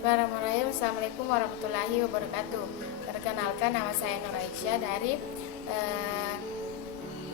Bismillahirrahmanirrahim. Assalamualaikum warahmatullahi wabarakatuh. Perkenalkan, nama saya Nur Aisyah dari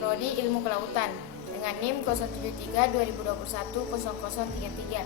Prodi Ilmu Kelautan dengan NIM 073-2021-0033.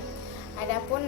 Adapun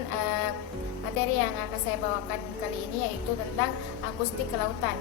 materi yang akan saya bawakan kali ini yaitu tentang akustik kelautan.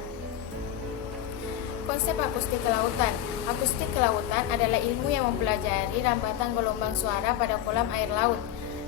Konsep akustik kelautan. Akustik kelautan adalah ilmu yang mempelajari rambatan gelombang suara pada kolam air laut.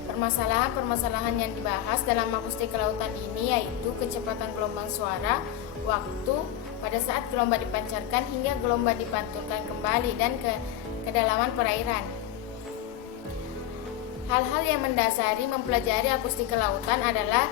Permasalahan-permasalahan yang dibahas dalam akustik kelautan ini yaitu kecepatan gelombang suara, waktu pada saat gelombang dipancarkan hingga gelombang dipantulkan kembali, dan kedalaman perairan. Hal-hal yang mendasari mempelajari akustik kelautan adalah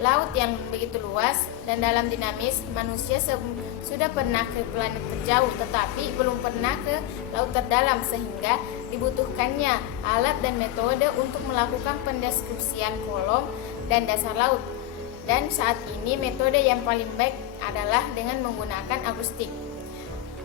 laut yang begitu luas dan dalam dinamis. Manusia sudah pernah ke planet terjauh tetapi belum pernah ke laut terdalam, sehingga dibutuhkannya alat dan metode untuk melakukan pendeskripsian kolom dan dasar laut. Dan saat ini metode yang paling baik adalah dengan menggunakan akustik.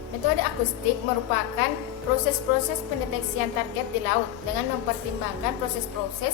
Metode akustik merupakan proses-proses pendeteksian target di laut dengan mempertimbangkan proses-proses.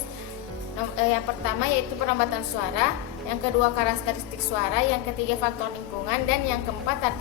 Yang pertama yaitu perambatan suara, yang kedua karakteristik suara, yang ketiga faktor lingkungan, dan yang keempat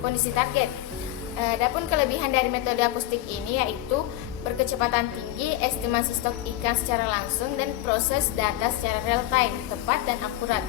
kondisi target. Adapun kelebihan dari metode akustik ini yaitu berkecepatan tinggi, estimasi stok ikan secara langsung, dan proses data secara real time, tepat dan akurat.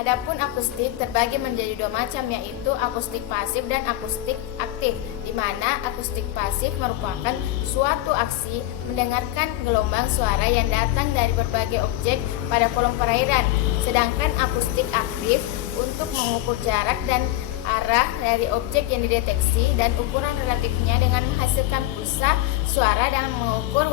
Adapun akustik terbagi menjadi dua macam, yaitu akustik pasif dan akustik aktif, di mana akustik pasif merupakan suatu aksi mendengarkan gelombang suara yang datang dari berbagai objek pada kolom perairan, sedangkan akustik aktif untuk mengukur jarak dan arah dari objek yang dideteksi dan ukuran relatifnya dengan menghasilkan pulsa suara, dan mengukur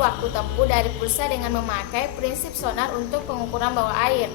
waktu tempuh dari pulsa dengan memakai prinsip sonar untuk pengukuran bawah air.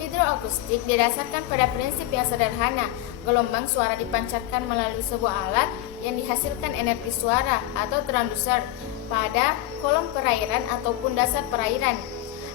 Hidroakustik didasarkan pada prinsip yang sederhana. Gelombang suara dipancarkan melalui sebuah alat yang dihasilkan energi suara atau transducer pada kolom perairan ataupun dasar perairan.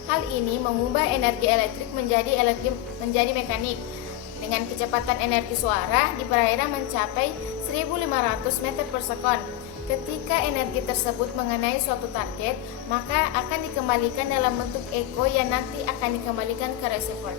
Hal ini mengubah energi elektrik menjadi mekanik. Dengan kecepatan energi suara di perairan mencapai 1.500 meter per sekon. Ketika energi tersebut mengenai suatu target, maka akan dikembalikan dalam bentuk eko yang nanti akan dikembalikan ke reservoir.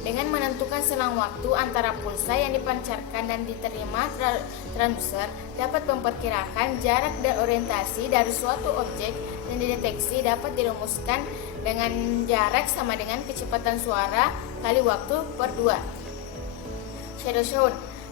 Dengan menentukan selang waktu antara pulsa yang dipancarkan dan diterima transducer, dapat memperkirakan jarak dan orientasi dari suatu objek yang dideteksi. Dapat dirumuskan dengan jarak sama dengan kecepatan suara kali waktu per 2.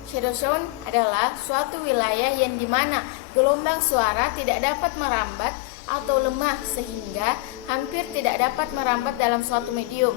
Shadow sound adalah suatu wilayah yang dimana gelombang suara tidak dapat merambat atau lemah sehingga hampir tidak dapat merambat dalam suatu medium.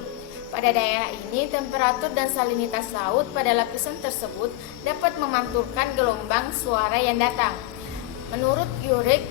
Pada daerah ini, temperatur dan salinitas laut pada lapisan tersebut dapat memantulkan gelombang suara yang datang. Menurut Urey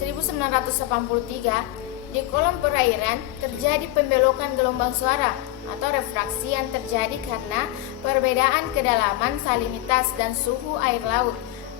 1983, di kolom perairan terjadi pembelokan gelombang suara atau refraksi yang terjadi karena perbedaan kedalaman, salinitas, dan suhu air laut.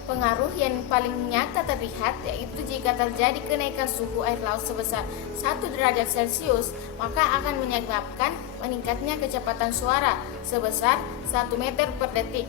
Pengaruh yang paling nyata terlihat yaitu jika terjadi kenaikan suhu air laut sebesar 1 derajat Celcius, maka akan menyebabkan meningkatnya kecepatan suara sebesar 1 meter per detik.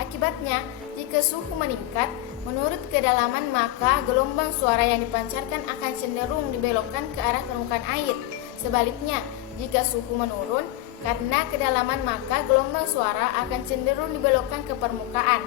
Akibatnya, jika suhu meningkat menurut kedalaman, maka gelombang suara yang dipancarkan akan cenderung dibelokkan ke arah permukaan air. Sebaliknya, jika suhu menurun karena kedalaman, maka gelombang suara akan cenderung dibelokkan ke permukaan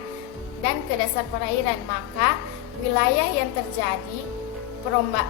dan ke dasar perairan. Maka wilayah yang terjadi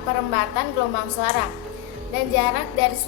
perembatan gelombang suara dan jarak dari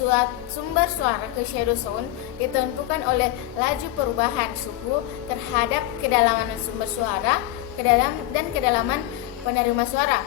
sumber suara ke shadow sound ditentukan oleh laju perubahan suhu terhadap kedalaman sumber suara dan kedalaman penerima suara.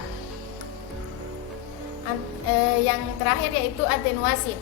Yang terakhir yaitu atenuasi.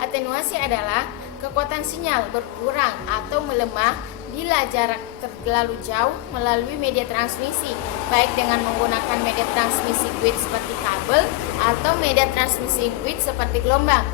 Atenuasi adalah kekuatan sinyal berkurang atau melemah bila jarak terlalu jauh melalui media transmisi, baik dengan menggunakan media transmisi fluid seperti kabel atau media transmisi fluid seperti gelombang.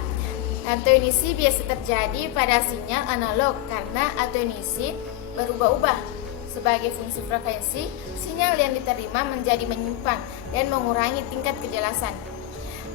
Atenuasi biasa terjadi pada sinyal analog karena atenuasi berubah-ubah. Sebagai fungsi frekuensi, sinyal yang diterima menjadi menyimpang dan mengurangi tingkat kejelasan.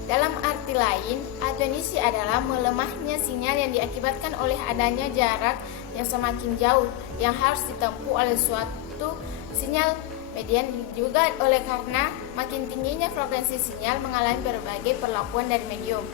Dalam arti lain, atenuasi adalah melemahnya sinyal yang diakibatkan oleh adanya jarak yang semakin jauh yang harus ditempuh oleh suatu sinyal Median juga oleh karena makin tingginya frekuensi sinyal mengalami berbagai perlakuan dari medium.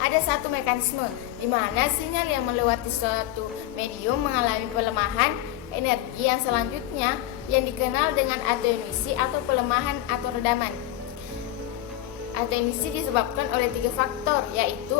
Ada satu mekanisme di mana sinyal yang melewati suatu medium mengalami pelemahan energi yang selanjutnya yang dikenal dengan atenuasi atau pelemahan atau redaman. Atenuasi disebabkan oleh 3 faktor, yaitu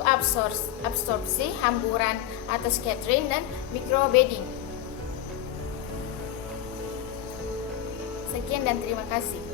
absorpsi, hamburan atau scattering, dan microbeading. Sekian dan terima kasih.